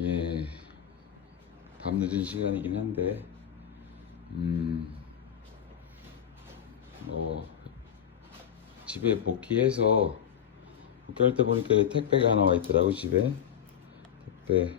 예, 밤 늦은 시간이긴 한데, 뭐, 집에 복귀할 때 보니까 택배가 하나 와 있더라고, 집에. 택배.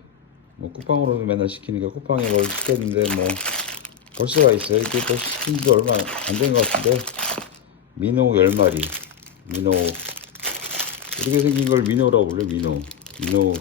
뭐, 쿠팡으로는 맨날 시키니까 쿠팡에 뭘 시켰는데, 뭐, 벌써 와 있어요. 이게 또 시킨 지 얼마 안 된 것 같은데, 민호 10마리. 민호. 이렇게 생긴 걸 민호라고 불러, 민호. 민호가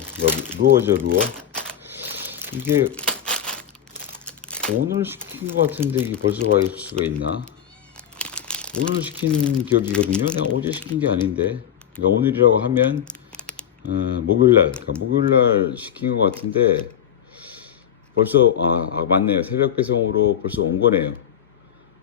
루어죠, 루어. 이게 오늘 시킨 것 같은데 이게 벌써 와 있을 수가 있나? 오늘 시킨 기억이거든요. 내가 어제 시킨 게 아닌데. 그러니까 오늘이라고 하면 목요일날, 그러니까 목요일날 시킨 것 같은데 벌써 맞네요. 새벽 배송으로 벌써 온 거네요.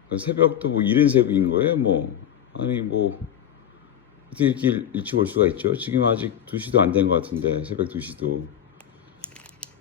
그러니까 새벽도 뭐 이른 새벽인 거예요. 뭐 아니 뭐 어떻게 이렇게 일찍 올 수가 있죠? 지금 아직 2시도 안 된 것 같은데 새벽 2시도.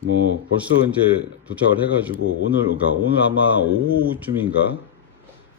뭐 벌써 이제 도착을 해가지고 그러니까 오늘 아마 오후쯤인가,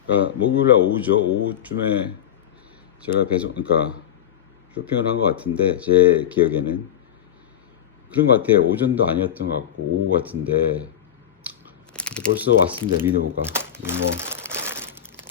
그러니까 목요일날 오후죠. 오후쯤에 제가 그러니까 쇼핑을 한 것 같은데 제 기억에는 그런 것 같아요. 오전도 아니었던 것 같고 오후 같은데 벌써 왔습니다. 민호가. 뭐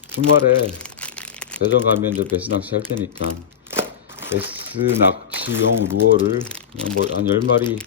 주말에 대전 가면 이제 베스 낚시 할 테니까 베스 낚시용 루어를 그냥 뭐 한 10마리,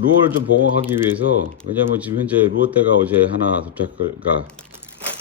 루어를 좀 봉합하기 위해서, 왜냐면 지금 현재 루어대가 어제 하나 그러니까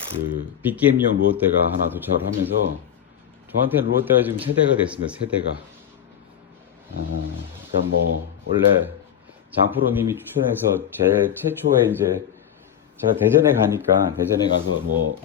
그 빅게임용 루어대가 하나 도착을 하면서 저한테는 루어대가 지금 세대가 됐습니다. 세대가. 그러니까 뭐 원래 장프로님이 추천해서 제 최초에 이제 제가 대전에 가서 뭐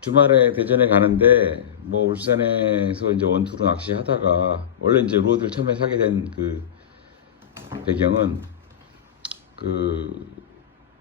주말에 대전에 가는데 뭐 울산에서 이제 원투로 낚시하다가, 원래 이제 루어들 처음에 사게 된 그 배경은 그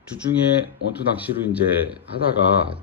주중에 원투 낚시로 이제 하다가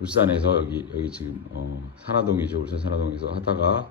울산에서 여기 지금 산화동이죠. 울산 산화동에서 하다가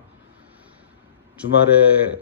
주말에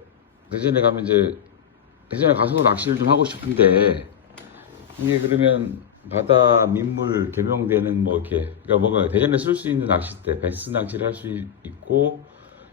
대전에 가면 이제 대전에 가서도 낚시를 좀 하고 싶은데 이게 그러면 바다 민물 겸용되는 뭐 이렇게, 그러니까 뭔가 대전에 쓸 수 있는 낚싯대, 베스 낚시를 할 수 있고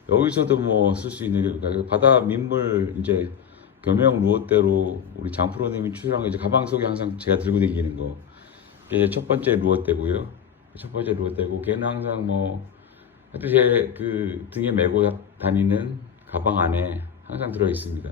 여기서도 뭐 쓸 수 있는, 그러니까 바다 민물 이제 겸용 루어대로 우리 장프로님이 추천한 거 이제 가방 속에 항상 제가 들고 다니는 거, 이게 이제 첫 번째 루어대고요. 첫 번째 루어대고 걔는 항상 뭐 제 그 등에 메고 다니는 가방 안에 항상 들어 있습니다.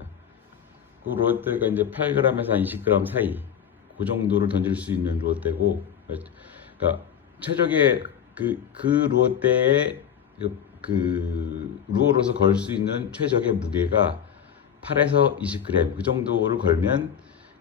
그 루어대가 이제 8g에서 한 20g 사이, 그 정도를 던질 수 있는 루어대고, 그러니까 최적의 그 루어대의 그 루어로서 걸 수 있는 최적의 무게가 8에서 20g 그 정도를 걸면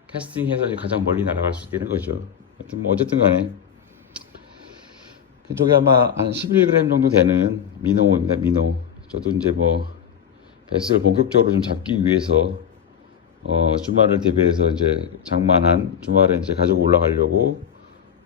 캐스팅해서 가장 멀리 날아갈 수 있다는 거죠. 하여튼 뭐 어쨌든 간에 그쪽에 아마 한 11g 정도 되는 민어입니다. 민어. 저도 이제 뭐 베스를 본격적으로 좀 잡기 위해서 주말을 대비해서 이제 장만한 주말에 이제 가지고 올라가려고,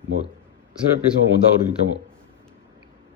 뭐 새벽 배송으로 온다 그러니까 뭐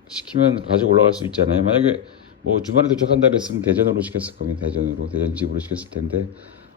시키면 가지고 올라갈 수 있잖아요. 만약에 뭐 주말에 도착한다 그랬으면 대전으로 시켰을 겁니다. 대전 집으로 시켰을 텐데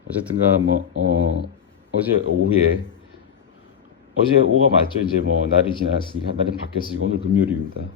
어쨌든가 뭐 어제 오후가 맞죠. 이제 뭐 날이 지났으니까, 날이 바뀌었으니까 오늘 금요일입니다.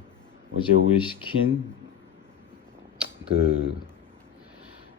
어제 오후에 시킨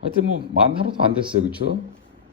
하여튼 뭐 만 하루도 안 됐어요. 그쵸?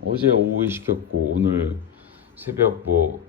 어제 오후에 시켰고 오늘 새벽 뭐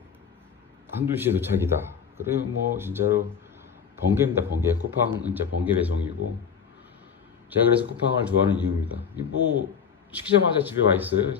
한두 시에 도착이다. 그래 뭐 진짜로 번개입니다. 번개. 쿠팡 진짜 번개 배송이고, 제가 그래서 쿠팡을 좋아하는 이유입니다. 뭐 시키자마자 집에 와 있어요.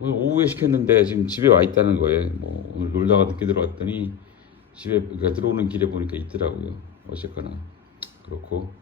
오늘 오후에 시켰는데 지금 집에 와 있다는 거예요. 뭐 오늘 놀다가 늦게 들어왔더니 집에, 그러니까 들어오는 길에 보니까 있더라고요. 어쨌거나 그렇고,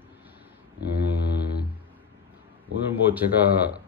오늘 뭐 제가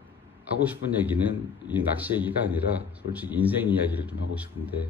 하고 싶은 얘기는 이 낚시 얘기가 아니라 솔직히 인생 이야기를 좀 하고 싶은데,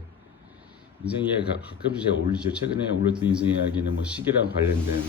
인생 이야기가 가끔씩 제가 올리죠. 최근에 올렸던 인생 이야기는 뭐 시계랑 관련된,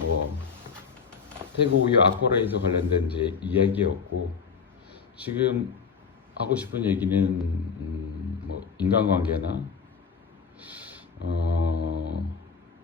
뭐 태국의 아쿠아라이트 관련된 이제 이야기였고, 지금 하고 싶은 얘기는 뭐 인간관계나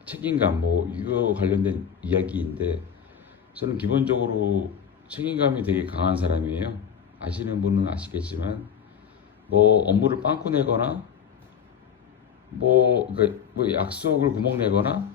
책임감, 뭐 이거 관련된 이야기인데, 저는 기본적으로 책임감이 되게 강한 사람이에요. 아시는 분은 아시겠지만 뭐 업무를 빵꾸 내거나 그러니까 뭐 약속을 구멍 내거나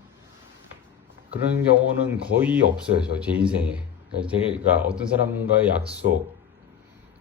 그런 경우는 거의 없어요. 제 인생에. 그러니까 제가 어떤 사람과의 약속,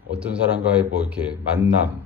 어떤 사람과의 뭐 이렇게 만남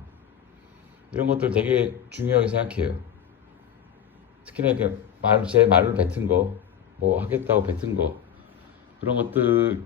이런 것들 되게 중요하게 생각해요. 특히나 이렇게 제 말을 뱉은 거, 뭐 하겠다고 뱉은 거 그런 것들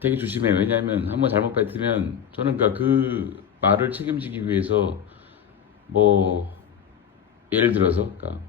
되게 조심해요. 왜냐하면 한번 잘못 뱉으면 저는 그러니까 그 말을 책임지기 위해서 뭐 예를 들어서 그러니까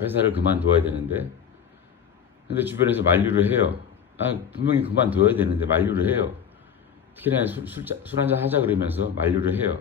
회사를 그만둬야 되는데 근데 주변에서 만류를 해요. 아 분명히 그만둬야 되는데 만류를 해요. 특히나 술 한잔 하자 그러면서 만류를 해요.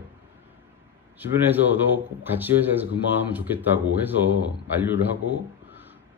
주변에서 너 꼭 같이 회사에서 근무하면 좋겠다고 해서 만류를 하고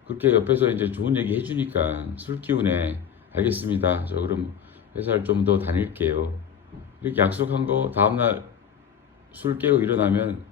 그렇게 옆에서 이제 좋은 얘기 해주니까 술 기운에 알겠습니다. 저 그럼 회사를 좀 더 다닐게요. 이렇게 약속한 거 다음날 술 깨고 일어나면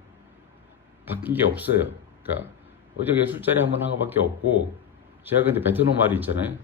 바뀐 게 없어요. 그러니까 어저께 술자리 한번 한 거밖에 없고 제가 근데 뱉어놓은 말이 있잖아요.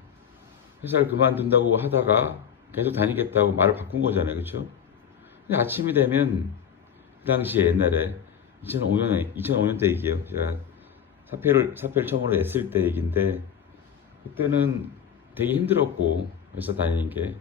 회사를 그만둔다고 하다가 계속 다니겠다고 말을 바꾼 거잖아요. 그렇죠? 근데 아침이 되면 그 당시에 옛날에 2005년 때 얘기예요. 제가 사표를 처음으로 냈을 때 얘기인데 그때는 되게 힘들었고 회사 다니는 게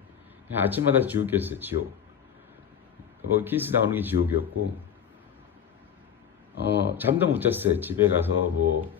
그냥 아침마다 지옥이었어요. 지옥. 뭐 킨스 나오는 게 지옥이었고 잠도 못 잤어요. 집에 가서 뭐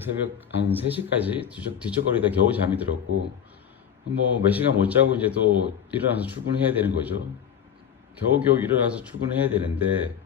새벽 한 3시까지 뒤척거리다 겨우 잠이 들었고 뭐 몇 시간 못 자고 이제 또 일어나서 출근해야 되는 거죠. 겨우겨우 일어나서 출근해야 되는데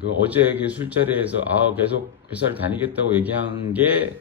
그 어제 그 술자리에서 계속 회사를 다니겠다고 얘기한 게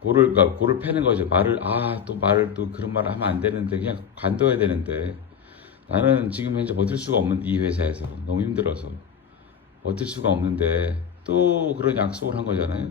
고를 패는 거죠. 말을 또 그런 말을 하면 안 되는데 그냥 관둬야 되는데 나는 지금 현재 버틸 수가 없는 이 회사에서 너무 힘들어서 버틸 수가 없는데 또 그런 약속을 한 거잖아요.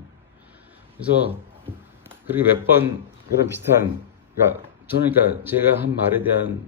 그래서 그렇게 몇 번 그런 비슷한 그러니까 저는 그러니까 제가 한 말에 대한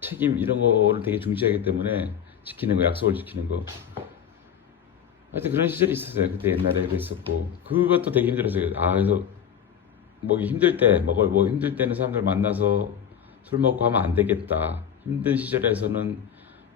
책임 이런 거를 되게 중시하기 때문에 지키는 거 약속을 지키는 거 하여튼 그런 시절이 있었어요. 그때 옛날에 그랬었고 그것도 되게 힘들었어요. 그래서 뭐 힘들 때는 사람들 만나서 술 먹고 하면 안 되겠다. 힘든 시절에서는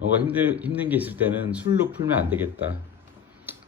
뭔가 힘든 게 있을 때는 술로 풀면 안 되겠다.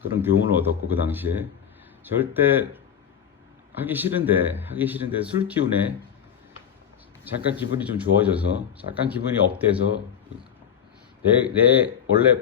그런 교훈을 얻었고 그 당시에 절대 하기 싫은데 술 기운에 잠깐 기분이 좀 좋아져서 잠깐 기분이 업돼서 내 원래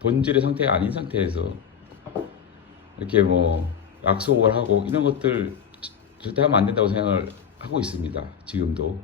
본질의 상태가 아닌 상태에서 이렇게 뭐 약속을 하고 이런 것들 절대 하면 안 된다고 생각을 하고 있습니다. 지금도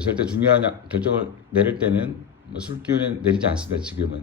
절대 중요한 결정을 내릴 때는 술 기운에 내리지 않습니다. 지금은.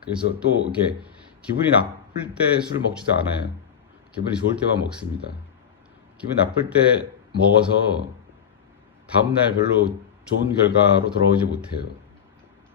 그래서 또 이렇게 기분이 나쁠 때 술을 먹지도 않아요. 기분이 좋을 때만 먹습니다. 기분 나쁠 때 먹어서 다음날 별로 좋은 결과로 돌아오지 못해요.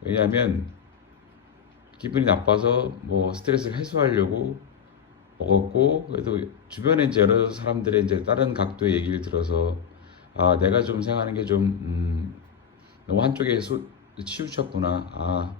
왜냐하면 기분이 나빠서 뭐 스트레스를 해소하려고 먹었고 그래도 주변에 이제 여러 사람들의 이제 다른 각도의 얘기를 들어서 내가 좀 생각하는 게 좀 너무 한쪽에 치우쳤구나.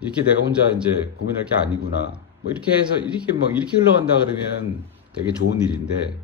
이렇게 내가 혼자 이제 고민할 게 아니구나. 뭐 이렇게 해서 이렇게 흘러간다 그러면 되게 좋은 일인데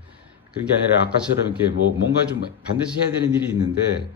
그런 게 아니라 아까처럼 이렇게 뭔가 좀 반드시 해야 되는 일이 있는데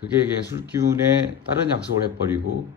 그게 술 기운에 다른 약속을 해버리고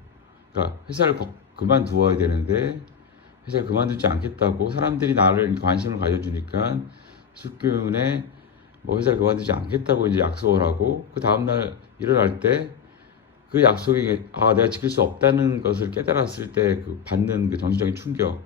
그러니까 회사를 그만두어야 되는데 회사를 그만두지 않겠다고 사람들이 나를 관심을 가져주니까 술 기운에 회사를 그만두지 않겠다고 이제 약속을 하고 그 다음날 일어날 때 그 약속이 내가 지킬 수 없다는 것을 깨달았을 때 그 받는 그 정신적인 충격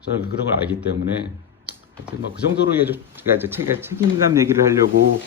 저는 그런 걸 알기 때문에 그 정도로 제가 이제 책임감 얘기를 하려고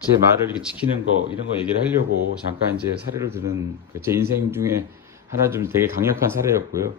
제 말을 이렇게 지키는 거 이런 거 얘기를 하려고 잠깐 이제 사례를 드는 제 인생 중에 하나 좀 되게 강력한 사례였고요.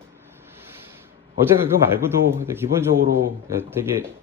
어제가 그거 말고도 기본적으로 되게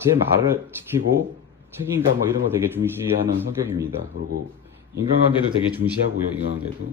제 말을 지키고 책임감 뭐 이런 거 되게 중시하는 성격입니다. 그리고 인간관계도 되게 중시하고요. 인간관계도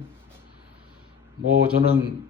저는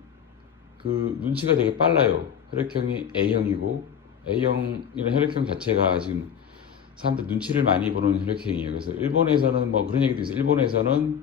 그 눈치가 되게 빨라요. 혈액형이 A형이고 A형이라는 혈액형 자체가 지금 사람들 눈치를 많이 보는 혈액형이에요. 그래서 일본에서는 그런 얘기도 있어요. 일본에서는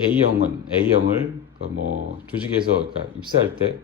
A형을 조직에서 그러니까 입사할 때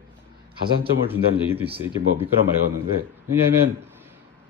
가산점을 준다는 얘기도 있어요. 이게 믿거나 말거는데 왜냐하면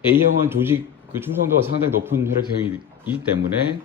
A형은 조직 그 충성도가 상당히 높은 혈액형이기 때문에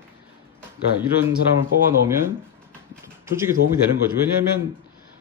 그러니까 이런 사람을 뽑아 놓으면 조직에 도움이 되는 거죠. 왜냐하면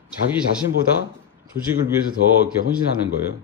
자기 자신보다 조직을 위해서 더 이렇게 헌신하는 거예요.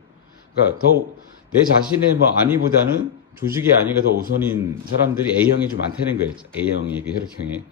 그러니까 더 내 자신의 안위보다는 조직의 안위가 더 우선인 사람들이 A형이 좀 많다는 거예요. A형이 그 혈액형에.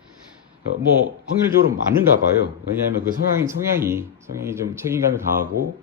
뭐 확률적으로 많은가 봐요. 왜냐하면 그 성향이 좀 책임감이 강하고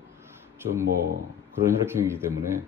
좀 뭐 그런 혈액형이기 때문에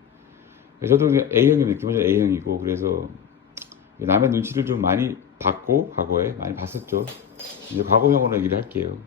저도 A형입니다. 기본적으로 A형이고 그래서 남의 눈치를 좀 많이 봤고 과거에 많이 봤었죠. 이제 과거형으로 얘기를 할게요.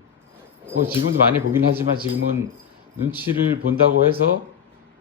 뭐 지금도 많이 보긴 하지만 지금은 눈치를 본다고 해서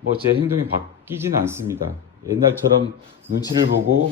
뭐 제 행동이 바뀌지는 않습니다. 옛날처럼 눈치를 보고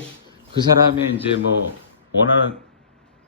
그 사람의 이제 뭐 원하는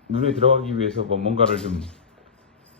눈에 들어가기 위해서 뭐 뭔가를 좀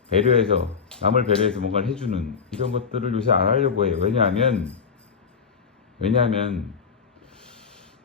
배려해서 남을 배려해서 뭔가를 해주는 이런 것들을 요새 안 하려고 해요. 왜냐하면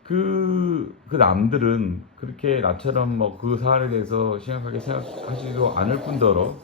그 남들은 그렇게 나처럼 뭐 그 사안에 대해서 심각하게 생각하지도 않을 뿐더러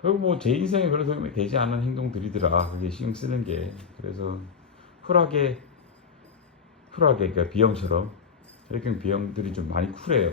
결국 뭐 제 인생에 별로 도움이 되지 않은 행동들이더라. 그게 신경 쓰는 게. 그래서 쿨하게 그러니까 B형처럼 혈액형 B형들이 좀 많이 쿨해요.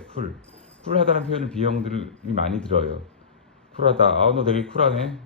쿨하다는 표현은 B형들이 많이 들어요. 쿨하다. 아, 너 되게 쿨하네.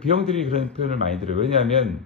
B형들이 그런 표현을 많이 들어요. 왜냐하면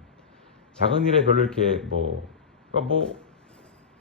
작은 일에 별로 이렇게 그러니까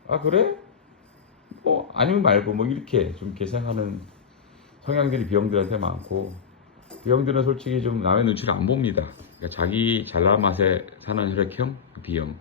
아, 그래? 뭐, 아니면 말고, 뭐, 이렇게 좀 이렇게 생각하는 성향들이 B형들한테 많고, B형들은 솔직히 좀 남의 눈치를 안 봅니다. 그러니까 자기 잘난 맛에 사는 혈액형 B형.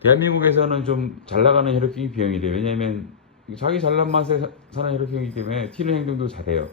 대한민국에서는 좀 잘 나가는 혈액형이 B형이래요. 왜냐면 자기 잘난 맛에 사는 혈액형이기 때문에 튀는 행동도 잘해요.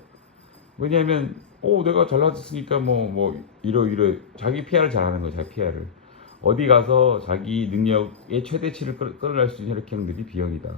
왜냐면 내가 잘났으니까 이러 자기 PR을 잘하는 거예요. 자기 PR을 어디 가서 자기 능력의 최대치를 끌어낼 수 있는 혈액형들이 B형이다.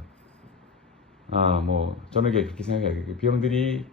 아, 뭐 저는 그렇게 생각해요. B형들이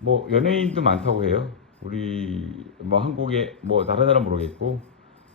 뭐 연예인도 많다고 해요. 우리 뭐 한국에 뭐 다른 나라 모르겠고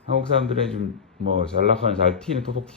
한국 사람들의 좀 뭐 잘 나가는 잘 튀는 톡톡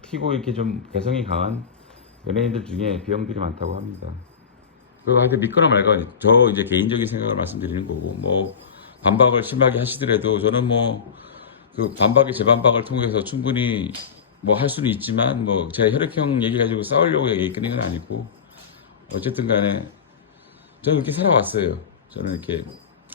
튀고 이렇게 좀 개성이 강한 연예인들 중에 B형들이 많다고 합니다. 그거 하여튼 믿거나 말거나 저 이제 개인적인 생각을 말씀드리는 거고 뭐 반박을 심하게 하시더라도 저는 뭐 그 반박의 재반박을 통해서 충분히 뭐 할 수는 있지만 뭐 제가 혈액형 얘기 가지고 싸우려고 얘기 끊는 건 아니고 어쨌든 간에 저는 이렇게 살아왔어요. 저는 이렇게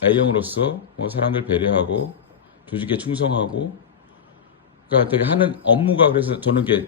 A형으로서 뭐 사람들 배려하고 조직에 충성하고 그러니까 되게 하는 업무가 그래서 저는 이게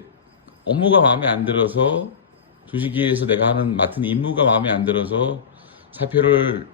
업무가 마음에 안 들어서 조직위에서 내가 맡은 임무가 마음에 안 들어서 사표를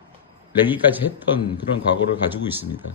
내기까지 했던 그런 과거를 가지고 있습니다.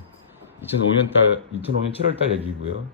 2005년 7월 달 얘기고요.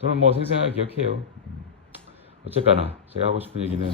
저는 뭐 생생하게 기억해요. 어쨌거나 제가 하고 싶은 얘기는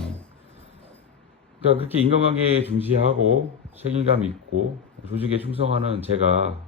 그러니까 그렇게 인간관계에 중시하고 책임감 있고 조직에 충성하는 제가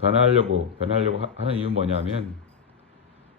변하려고 하는 이유는 뭐냐면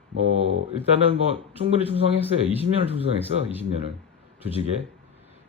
뭐 일단은 뭐 충분히 충성했어요. 20년을 충성했어. 20년을 조직에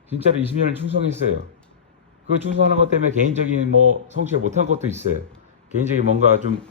진짜로 20년을 충성했어요. 그 충성하는 것 때문에 개인적인 뭐 성취를 못한 것도 있어요. 개인적인 뭔가 좀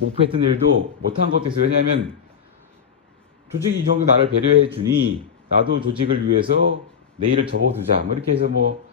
목표했던 일도 못한 것도 있어요. 왜냐하면 조직이 이 정도 나를 배려해 주니 나도 조직을 위해서 내일을 접어두자. 뭐 이렇게 해서 뭐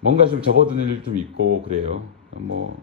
뭔가 좀 접어두는 일 좀 있고 그래요. 뭐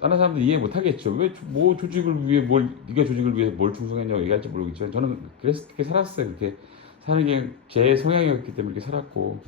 다른 사람들 이해 못 하겠죠. 왜 뭐 조직을 위해 네가 조직을 위해 뭘 충성했냐고 얘기할지 모르겠지만 저는 그래서 그렇게 살았어요. 그렇게 사는 게 제 성향이었기 때문에 그렇게 살았고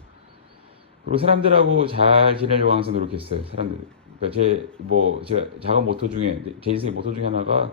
그리고 사람들하고 잘 지내려고 항상 노력했어요. 사람들. 그러니까 제가 작은 모토 중에 제 인생의 모토 중에 하나가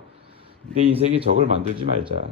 내 인생에 적을 만들지 말자.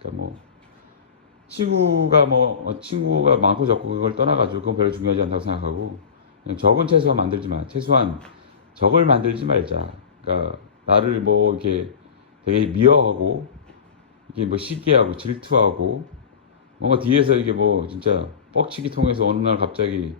그러니까 뭐 친구가 많고 적고 그걸 떠나가지고 그건 별로 중요하지 않다고 생각하고 그냥 적은 최소한 만들지 마. 최소한 적을 만들지 말자. 그러니까 나를 뭐 이렇게 되게 미워하고 이게 뭐 시기하고 질투하고 뭔가 뒤에서 이게 뭐 진짜 뻑치기 통해서 어느 날 갑자기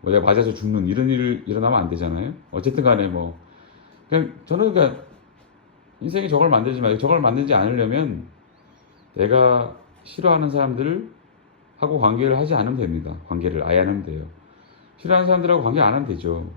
뭐 내가 맞아서 죽는 이런 일을 일어나면 안 되잖아요. 어쨌든 간에 뭐 그냥 저는 그러니까 인생에 적을 만들지 말고 적을 만들지 않으려면 내가 싫어하는 사람들을 하고 관계를 하지 않으면 됩니다. 관계를 아예 안 하면 돼요. 싫어하는 사람들하고 관계 안 하면 되죠.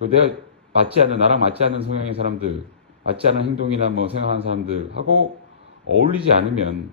내가 나랑 맞지 않는 성향의 사람들, 맞지 않은 행동이나 뭐 생각하는 사람들하고 어울리지 않으면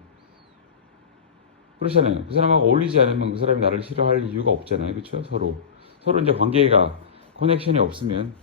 그렇잖아요. 그 사람하고 어울리지 않으면 그 사람이 나를 싫어할 이유가 없잖아요. 그렇죠? 서로 이제 관계가 커넥션이 없으면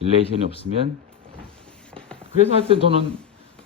릴레이션이 없으면 그래서 하여튼 저는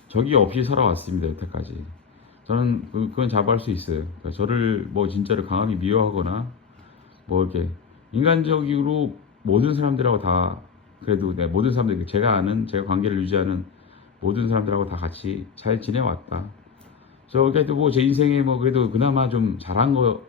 적이 없이 살아왔습니다. 여태까지. 저는 그건 자부할 수 있어요. 그러니까 저를 뭐 진짜로 강하게 미워하거나 뭐 이렇게 인간적으로 모든 사람들하고 다 그래도 모든 사람들 제가 관계를 유지하는 모든 사람들하고 다 같이 잘 지내왔다. 그래도 뭐 제 인생에 뭐 그래도 그나마 좀 잘한 거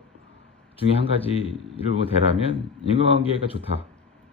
중에 한 가지를 뭐 대라면 인간관계가 좋다.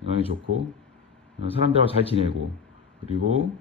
인간이 좋고 사람들하고 잘 지내고 그리고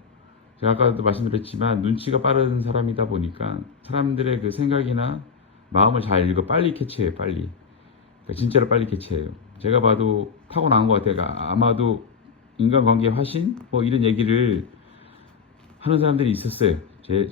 제가 아까도 말씀드렸지만 눈치가 빠른 사람이다 보니까 사람들의 그 생각이나 마음을 잘 읽어 빨리 캐치해요. 빨리. 그러니까 진짜로 빨리 캐치해요. 제가 봐도 타고난 것 같아요. 그러니까 아마도 인간관계 화신 뭐 이런 얘기를 하는 사람들이 있었어요.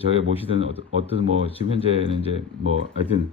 저에 모시던 어떤 뭐 지금 현재는 이제 뭐 하여튼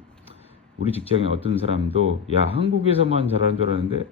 우리 직장에 어떤 사람도 야 한국에서만 잘하는 줄 알았는데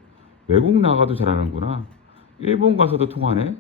외국 나가도 잘하는구나. 일본 가서도 통하네.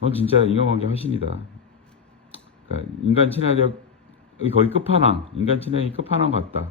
넌 진짜 인간관계 화신이다. 그러니까 인간 친화력이 거의 끝판왕. 인간 친화력이 끝판왕 같다.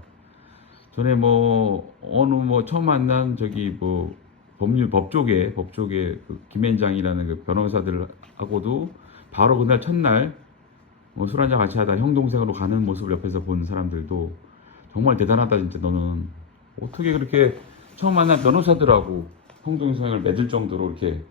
전에 뭐 어느 뭐 처음 만난 저기 뭐 법조계 그 김앤장이라는 그 변호사들하고도 바로 그날 첫날 뭐 술 한잔 같이 하다 형 동생으로 가는 모습을 옆에서 본 사람들도 정말 대단하다 진짜 너는 어떻게 그렇게 처음 만난 변호사들하고 형 동생을 맺을 정도로 이렇게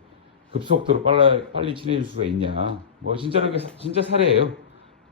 급속도로 빨리 친해질 수가 있냐. 뭐 진짜로 진짜 사례예요.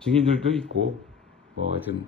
증인들도 있고 뭐 하여튼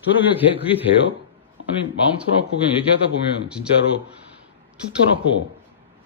저는 그게 돼요. 아니 마음 터놓고 그냥 얘기하다 보면 진짜로 툭 터놓고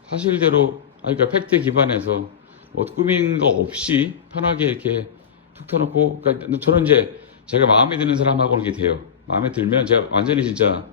사실대로 그러니까 팩트에 기반해서 뭐 꾸민 거 없이 편하게 이렇게 툭 터놓고 그러니까 저는 이제 제가 마음에 드는 사람하고는 이렇게 돼요. 마음에 들면 제가 완전히 진짜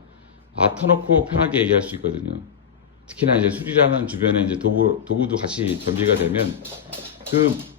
터놓고 편하게 얘기할 수 있거든요. 특히나 이제 술이라는 주변에 이제 도구도 같이 겸비가 되면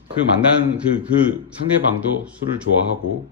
그 만난 그 상대방도 술을 좋아하고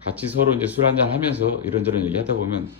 같이 서로 이제 술 한잔 하면서 이런저런 얘기 하다 보면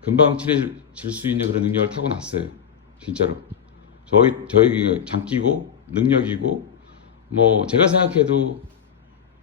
금방 친해질 수 있는 그런 능력을 타고났어요. 진짜로. 저희 장기고 능력이고 뭐 제가 생각해도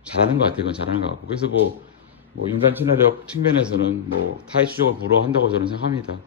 잘하는 것 같아요. 그건 잘하는 것 같고. 그래서 뭐 인간 친화력 측면에서는 뭐 타의 추적을 부러워한다고 저는 생각합니다.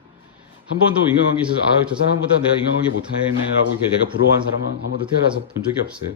한 번도 인간관계에 있어서 저 사람보다 내가 인간관계 못하네라고 이렇게 내가 부러워한 사람은 한 번도 태어나서 본 적이 없어요.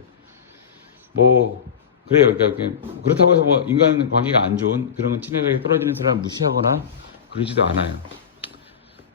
뭐 그래요. 그러니까 그렇다고 해서 뭐 인간관계가 안 좋은 그런 친화력이 떨어지는 사람을 무시하거나 그러지도 않아요.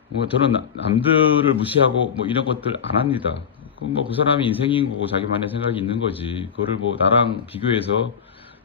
뭐 저는 남들을 무시하고 뭐 이런 것들 안 합니다. 그 사람이 인생인 거고 자기만의 생각이 있는 거지. 그거를 뭐 나랑 비교해서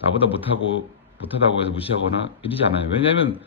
나보다 못하다고 해서 무시하거나 이러지 않아요. 왜냐면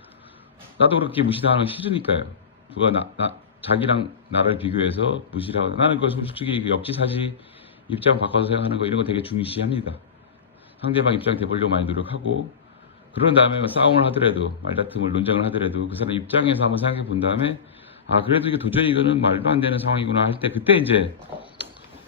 나도 그렇게 무시당하는 거 싫으니까요. 누가 자기랑 나를 비교해서 무시를 하고 나는 그 솔직히 그 역지사지 입장 바꿔서 생각하는 거 이런 거 되게 중시합니다. 상대방 입장 돼보려고 많이 노력하고 그런 다음에 싸움을 하더라도 말다툼을 논쟁을 하더라도 그 사람 입장에서 한번 생각해 본 다음에 그래도 이게 도저히 이거는 말도 안 되는 상황이구나 할 때 그때 이제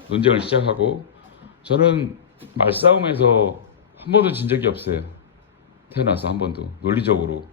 논쟁을 시작하고 저는 말싸움에서 한 번도 진 적이 없어요. 태어나서 한 번도 논리적으로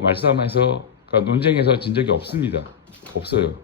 말싸움에서 그러니까 논쟁에서 진 적이 없습니다. 없어요.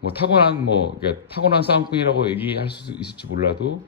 뭐 타고난 싸움꾼이라고 얘기할 수 있을지 몰라도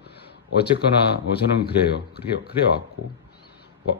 어쨌거나 뭐 저는 그래요. 그래 왔고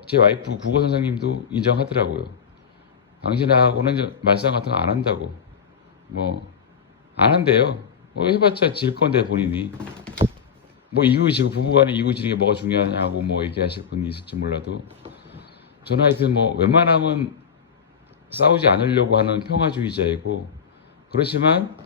제 와이프 국어 선생님도 인정하더라고요. 당신하고는 말싸움 같은 거 안 한다고. 뭐 안 한대요. 해봤자 질 건데 본인이. 뭐 이구이지고 부부간에 이구지는 게 뭐가 중요하냐고 뭐 얘기하실 분이 있을지 몰라도 저는 하여튼 뭐 웬만하면 싸우지 않으려고 하는 평화주의자이고 그렇지만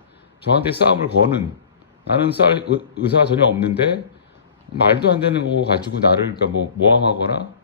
저한테 싸움을 거는 나는 싸울 의사가 전혀 없는데 말도 안 되는 거 가지고 나를 그러니까 뭐 모함하거나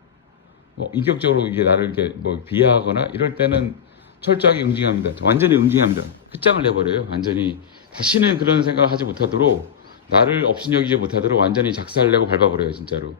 뭐 인격적으로 이게 나를 이렇게 뭐 비하하거나 이럴 때는 철저하게 응징합니다. 완전히 응징합니다. 끝장을 내버려요. 완전히 다시는 그런 생각을 하지 못하도록 나를 업신여기지 못하도록 완전히 작살내고 밟아버려요. 진짜로.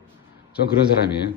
전 그런 사람이에요.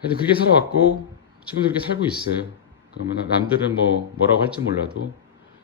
하여튼 그렇게 살아왔고 지금도 그렇게 살고 있어요. 그러면 남들은 뭐라고 할지 몰라도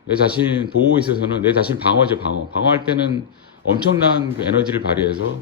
내 자신 보호에 있어서는 내 자신 방어죠. 방어할 때는 엄청난 그 에너지를 발휘해서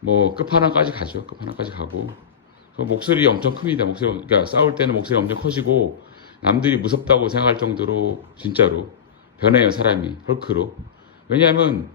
뭐 끝판왕까지 가죠. 끝판왕까지 가고 목소리 엄청 큽니다. 그러니까 싸울 때는 목소리 엄청 커지고 남들이 무섭다고 생각할 정도로 진짜로 변해요. 사람이 헐크로. 왜냐하면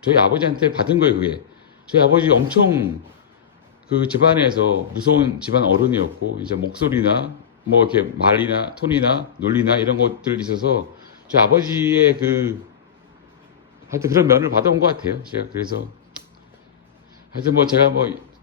저희 아버지한테 받은 거예요. 그게 저희 아버지 엄청 그 집안에서 무서운 집안 어른이었고 이제 목소리나 뭐 이렇게 말이나 톤이나 논리나 이런 것들 있어서 저희 아버지의 하여튼 그런 면을 받아온 것 같아요. 제가 그래서 하여튼 제가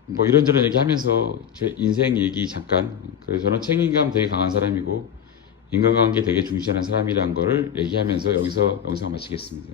이런저런 얘기하면서 제 인생 얘기 잠깐. 그래서 저는 책임감 되게 강한 사람이고 인간관계 되게 중시하는 사람이라는 거를 얘기하면서 여기서 영상 마치겠습니다.